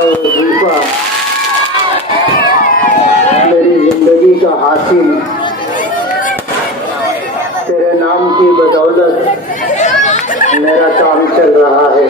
وظیفہ میری زندگی کا حاصل تیرے نام کی بدولت میرا کام چل رہا ہے.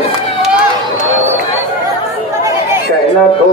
کہنا تو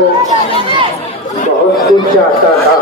بہت کچھ چاہتا تھا،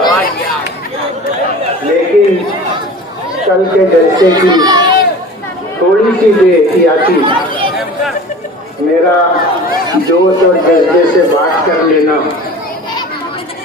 لیکن کل کے جلسے کی تھوڑی سی بے احتیاطی میرا جوش اور جذبے سے بات کر لینا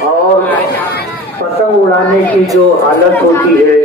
اور پتنگ اڑانے کی جو حالت ہوتی ہے،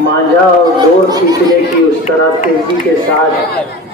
مانجھا اور ڈور کھینچنے کی اس طرح تیزی کے ساتھ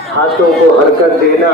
ہاتھوں کو حرکت دینا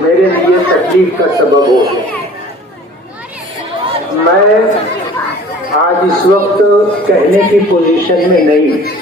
میرے لیے تکلیف کا سبب ہو. میں آج اس وقت کہنے کی پوزیشن میں نہیں.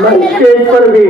میں اسٹیج پر بھی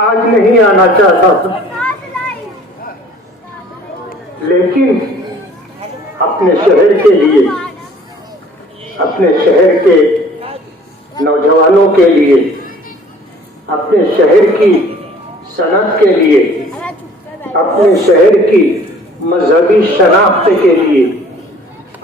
آج نہیں آنا چاہتا تھا، لیکن اپنے شہر کے لیے، اپنے شہر کے نوجوانوں کے لیے، اپنے شہر کی صنعت کے لیے، اپنے شہر کی مذہبی شناخت کے لیے،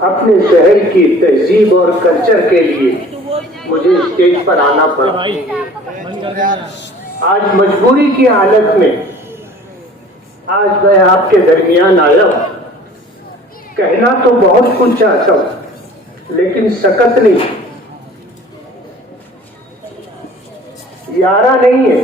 اپنے شہر کی تہذیب اور کلچر کے لیے مجھے اسٹیج پر آنا پڑا. آج مجبوری کی حالت میں آج میں آپ کے درمیان آیا ہوں. کہنا تو بہت کچھ چاہتا ہوں، لیکن سکت نہیں، یارہ نہیں ہے،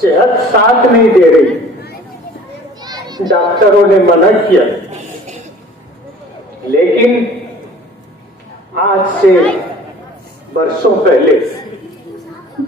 صحت ساتھ نہیں دے رہی. ڈاکٹروں نے منع کیا، لیکن آج سے برسوں پہلے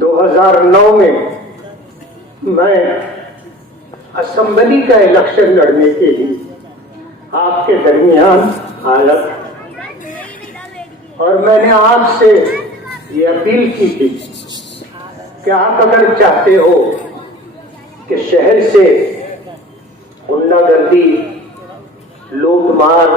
2009 میں میں اسمبلی کا الیکشن لڑنے کے لیے آپ کے درمیان آیا تھا، اور میں نے آپ سے یہ اپیل کی تھی کہ آپ اگر چاہتے ہو کہ شہر سے غنڈہ گردی، لوٹ مار،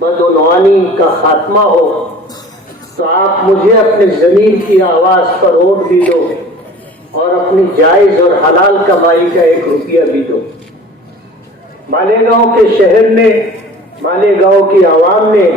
بدعنوانی کا خاتمہ ہو، تو آپ مجھے اپنے ضمیر کی آواز پر ووٹ بھی دو اور اپنی جائز اور حلال کمائی کا 1 روپیہ بھی دو. مالیگاؤں کے شہر نے، مالیگاؤں کی عوام نے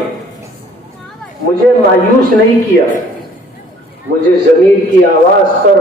مجھے مایوس نہیں کیا، مجھے ضمیر کی آواز پر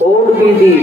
ووٹ بھی دی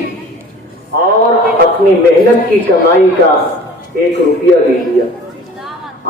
اور اپنی محنت کی کمائی کا 1 روپیہ بھی دیا.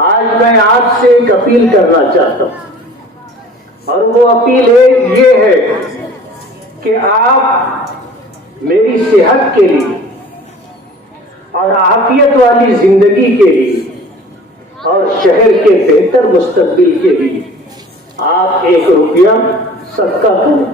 آج میں آپ سے ایک اپیل کرنا چاہتا ہوں، اور وہ اپیل یہ ہے کہ آپ میری صحت کے لیے اور عافیت والی زندگی کے لیے اور شہر کے بہتر مستقبل کے لیے آپ 1 روپیہ صدقہ کریں.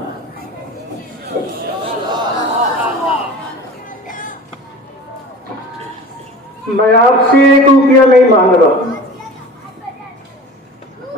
میں آپ سے 1 روپیہ نہیں مانگ رہا،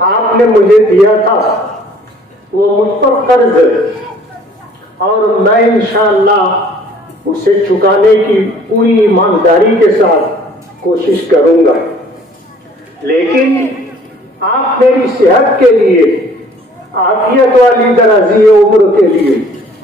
آپ نے مجھے دیا تھا وہ مجھ پر قرض ہے، اور میں انشاءاللہ اسے چکانے کی پوری ایمانداری کے ساتھ کوشش کروں گا. لیکن آپ میری صحت کے لیے، عافیت والی درازی عمر کے لیے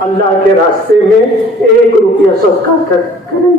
اللہ کے راستے میں 1 روپیہ صدقہ کریں.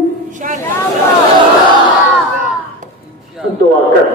دعا کر.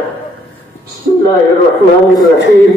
بسم اللہ الرحمن الرحیم.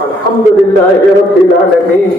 الحمد للہ رب العالمین.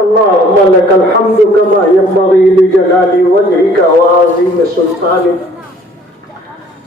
اللهم لك الحمد كما ينبغي لجلال وجهك وعظيم سلطانك.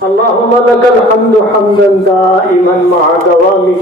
اللهم لك الحمد حمدا دائما مع دوامك،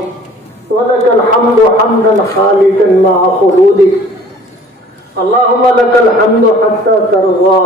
ولك الحمد حمدا خالدا مع خلودك. اللهم لك الحمد حتى ترضى،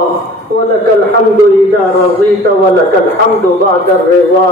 ولك الحمد إذا رضيت، ولك الحمد بعد الرضا،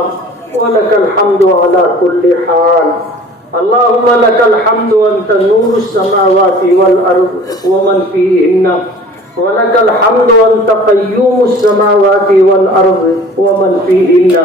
ولك الحمد على كل حال. اللهم لك الحمد أنت نور السماوات والأرض ومن فيهن، ولك الحمد أنت قيوم السماوات والأرض ومن فيهن.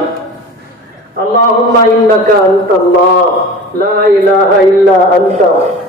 اللهم إنك أنت الله لا إله إلا أنت،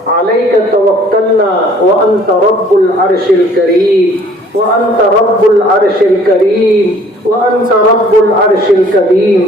عليك توكلنا وأنت رب العرش الكريم، وأنت رب العرش الكريم، وأنت رب العرش الكريم.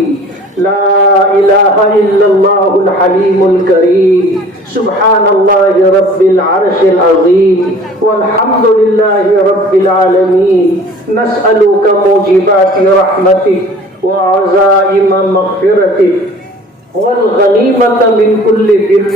لا إله إلا الله الحليم الكريم. سبحان اللہ رب العرش العظیم والحمد للہ رب العالمین نسألک موجبات رحمتک وعزائم مغفرتک والغنیمۃ من کل بر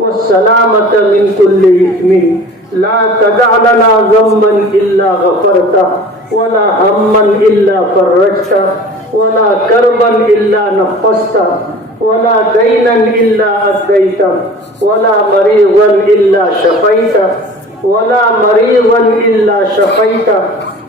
والسلامۃ من کل اثم لا تدع لنا ذنبا الا غفرته ولا ہما الا فرجته ولا كربا الا نفسته ولا دينا إلا أديته ولا مريضا إلا شفيته ولا مريضا إلا شفيته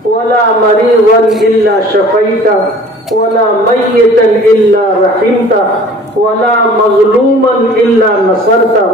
ولا مريضا إلا شفيته ولا ميتا إلا رحمته ولا مظلوما إلا نصرته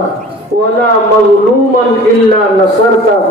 ولا مظلوما إلا نصرته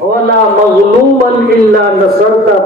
ولا مظلوما إلا نصرته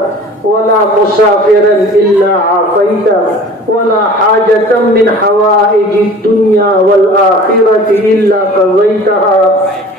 ولا مسافرا إلا عافيته ولا حاجة من حوائج الدنيا والآخرة إلا قضيتها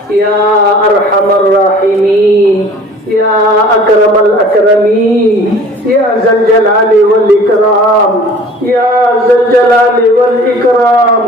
يا أرحم الراحمين يا أكرم الأكرمين يا ذا الجلال والإكرام يا ذا الجلال والإكرام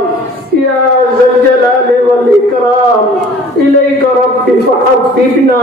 يا ذا الجلال والإكرام إليك رب فحببنا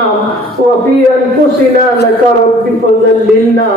وفي أنفسنا لك رب فذللنا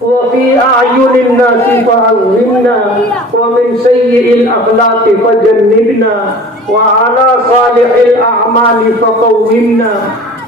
وفي أعين الناس فعظمنا ومن سيء الأخلاق فجنبنا وعلى صالح الأعمال فقومنا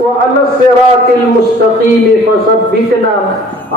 وعلى الصراط المستقيم فثبتنا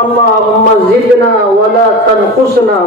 اللهم زدنا ولا تنقصنا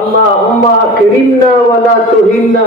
اللهم أكرمنا ولا تهنا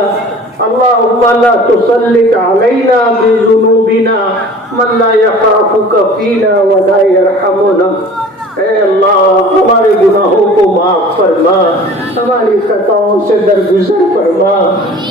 اللهم لا تسلط علينا بذنوبنا من لا يخافك فينا ولا يرحمنا اے اللہ ہمارے گناہوں کو معاف فرما، ہماری خطاؤں سے درگزر فرما،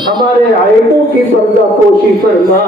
ہمارے عیبوں کی پردہ پوشی فرما۔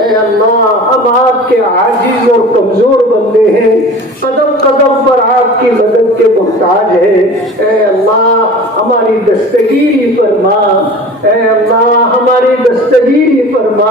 اے اللہ ہم آپ کے عاجز اور کمزور بندے ہیں، قدم قدم پر آپ کی مدد کے محتاج ہیں۔ اے اللہ ہماری دستگیری فرما، اے اللہ ہماری دستگیری فرما،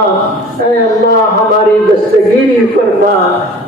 اے اللہ ہماری دستگیری فرما۔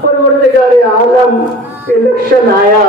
پروردگار عالم الیکشن آیا،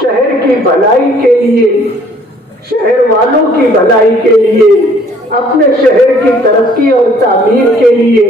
شہر کی بھلائی کے لیے، شہر والوں کی بھلائی کے لیے، اپنے شہر کی ترقی اور تعمیر کے لیے،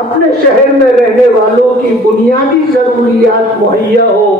اپنے شہر میں رہنے والوں کی بنیادی ضروریات مہیا ہو،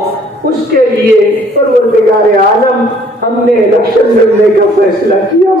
اس کے لیے پروردگار عالم ہم نے الیکشن لڑنے کا فیصلہ کیا۔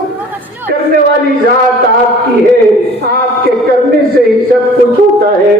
کرنے والی ذات آپ کی ہے، آپ کے کرنے سے ہی سب کچھ ہوتا ہے۔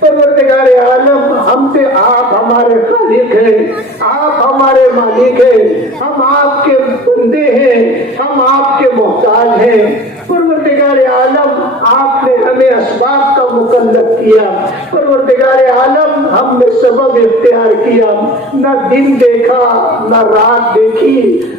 پروردگار عالم ہم سے آپ ہمارے خالق ہیں، آپ ہمارے مالک ہیں، ہم آپ کے بندے ہیں، ہم آپ کے محتاج ہیں۔ پروردگار عالم آپ نے ہمیں اسباب کا مکلف کیا، پروردگار عالم ہم نے سبب اختیار کیا، نہ دن دیکھا نہ رات دیکھی۔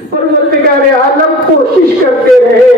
پروردگار عالم کوشش کرتے رہے،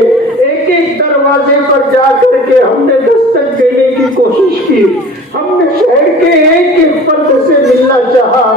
ایک ایک دروازے پر جا کر کے ہم نے دستک دینے کی کوشش کی، ہم نے شہر کے ایک ایک فرد سے ملنا چاہا۔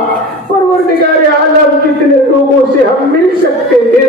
پروردگار عالم کتنے لوگوں سے ہم مل سکتے تھے،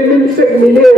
ملے۔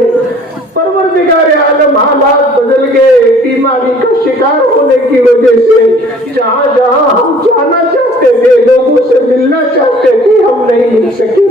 پروردگار عالم حالات بدل گئے، بیماری کا شکار ہونے کی وجہ سے جہاں جہاں ہم جانا چاہتے تھے، لوگوں سے ملنا چاہتے تھے، ہم نہیں مل سکے۔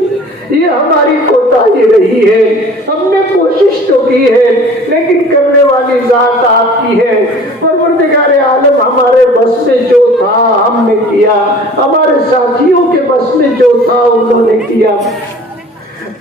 یہ ہماری کوتاہی رہی ہے، ہم نے کوشش تو کی ہے لیکن کرنے والی ذات آپ کی ہے۔ پروردگار عالم ہمارے بس میں جو تھا ہم نے کیا، ہمارے ساتھیوں کے بس میں جو تھا انہوں نے کیا۔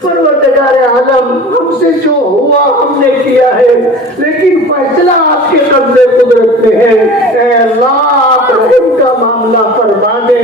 پروردگار عالم ہم سے جو ہوا ہم نے کیا ہے، لیکن فیصلہ آپ کے قبضے قدرت میں ہے۔ اے اللہ آپ رحم کا معاملہ فرما دے،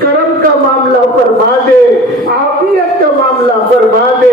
کرم کا معاملہ فرما دے، عافیت کا معاملہ فرما دے۔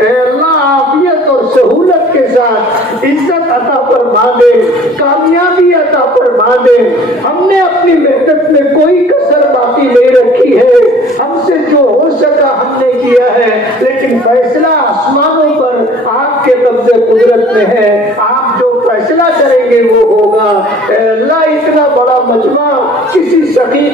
اے اللہ عافیت اور سہولت کے ساتھ عزت عطا فرما دے، کامیابی عطا فرما دے۔ ہم نے اپنی محنت میں کوئی کسر باقی نہیں رکھی ہے، ہم سے جو ہو سکا ہم نے کیا ہے، لیکن فیصلہ آسمانوں پر آپ کے قبضے قدرت میں ہے۔ آپ جو فیصلہ کریں گے وہ ہوگا۔ اے اللہ اتنا بڑا مجمع کسی سخی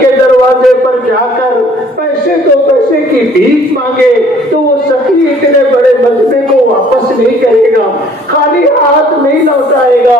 کے دروازے پر جا کر پیسے تو پیسے کی بھیک مانگے تو وہ سخی اتنے بڑے مجمع کو واپس نہیں کرے گا، خالی ہاتھ نہیں لوٹائے گا۔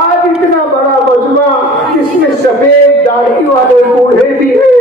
آج اتنا بڑا مجمع جس میں سفید داڑھی والے بوڑھے بھی ہیں،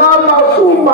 معصوم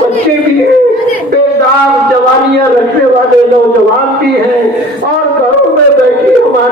بچے بھی ہیں، بے داغ جوانیاں رکھنے والے نوجوان بھی ہیں، اور گھروں میں بیٹھی ہماری